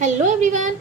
Hello everyone,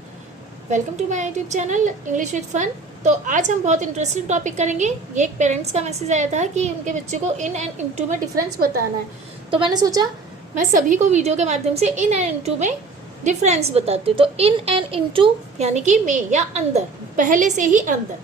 welcome to my YouTube channel English with fun. तो आज हम बहुत इंटरेस्टिंग टॉपिक करेंगे। ये एक पेरेंट्स का मैसेज आया था कि उनके बच्चे को इन एंड इनटू में डिफरेंस बताना है। तो मैंने सोचा मैं सभी को वीडियो के माध्यम से इन एंड इनटू में डिफरेंस बताती हूँ। तो इन एंड इनटू यानी कि में या अंदर, पहले से ही अंदर।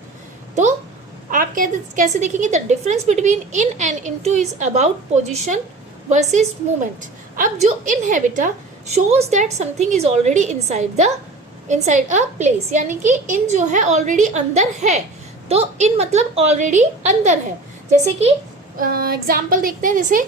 तो आप कैसे देखेंगे? The difference between in and into is about position versus movement. अब जो इन है बेटा shows that something is already inside a place, यानी कि इन जो है ऑलरेडी अंदर है। तो इन मतलब ऑलरेडी अंदर है। जैसे कि एग्जाम्पल देखते हैं। जैसे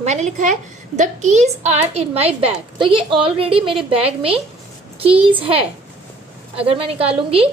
मैंने लिखा है the keys are in my bag, तो ये ऑलरेडी मेरे बैग में कीज है। अगर मैं निकालूंगी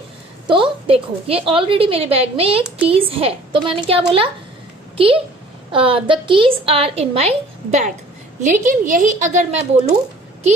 तो देखो ये ऑलरेडी मेरे बैग में एक कीज है। तो मैंने क्या बोला कि the keys are in my bag. लेकिन यही अगर मैं बोलूं कि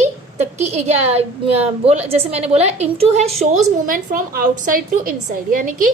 जैसे मैंने बोला इनटू है shows movement from outside to inside, यानी कि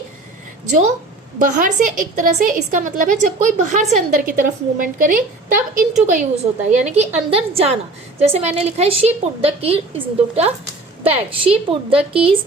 जो बाहर से, एक तरह से इसका मतलब है जब कोई बाहर से अंदर की तरफ मूवमेंट करे तब इनटू का यूज होता है, यानी कि अंदर जाना। जैसे मैंने लिखा है she put the key into the bag. She put the keys,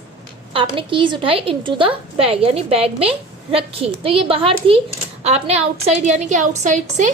आपने कीज उठाई इनटू द बैग, यानी बैग में रखी। तो ये बाहर थी, आपने आउटसाइड यानी कि आउटसाइड से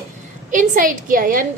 इनसाइड किया, यानी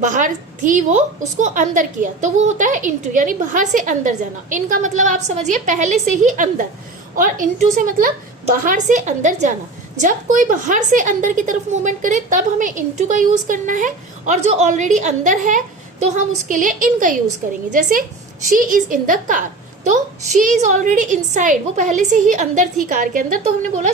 बाहर थी वो, उसको अंदर किया। तो वो होता है इनटू, यानी बाहर से अंदर जाना। इनका मतलब आप समझिए पहले से ही अंदर, और इनटू से मतलब बाहर से अंदर जाना। जब कोई बाहर से अंदर की तरफ मूवमेंट करे तब हमें इनटू का यूज करना है, और जो ऑलरेडी अंदर है तो हम उसके लिए इन का यूज करेंगे। जैसे she is in the car, तो शी इज ऑलरेडी इनसाइड, वो पहले से ही अंदर थी कार के अंदर, तो हमने बोला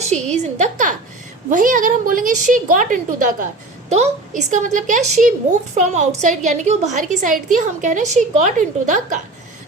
she is in the car. वहीं अगर हम बोलेंगे she got into the car, तो इसका मतलब क्या है? शी मूव्ड फ्रॉम आउटसाइड, यानी कि वो बाहर की साइड थी, हम कह रहे हैं she got into the car.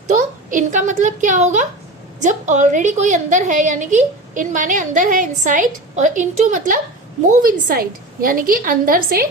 तो इनका मतलब क्या होगा? जब ऑलरेडी कोई अंदर है, यानी कि इन माने अंदर है इनसाइड, और इनटू मतलब मूव इनसाइड, यानी कि अंदर से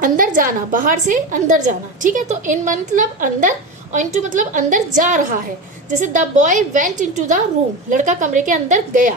अंदर जाना, बाहर से अंदर जाना। ठीक है, तो इन मतलब अंदर, और इनटू मतलब अंदर जा रहा है। जैसे the boy went into the room, लड़का कमरे के अंदर गया।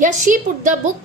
या she put the book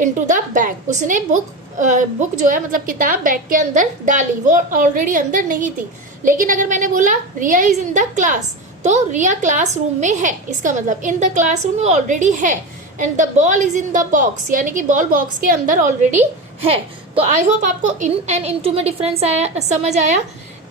into the bag, उसने बुक जो है मतलब किताब बैग के अंदर डाली, वो ऑलरेडी अंदर नहीं थी। लेकिन अगर मैंने बोला रिया इज इन द क्लास, तो रिया क्लासरूम में है, इसका मतलब इन द क्लासरूम में ऑलरेडी है। And the ball is in the box, यानी कि बॉल बॉक्स के अंदर ऑलरेडी है। तो आई होप आपको इन एंड इनटू में डिफरेंस समझ आया।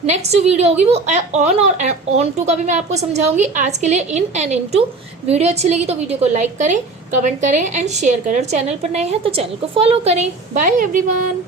नेक्स्ट जो वीडियो होगी वो ऑन और ऑन टू का भी मैं आपको समझाऊंगी। आज के लिए इन एंड इनटू। वीडियो अच्छी लगी तो वीडियो को लाइक करें, कमेंट करें एंड शेयर करें, और चैनल पर नए हैं तो चैनल को फॉलो करें। Bye everyone.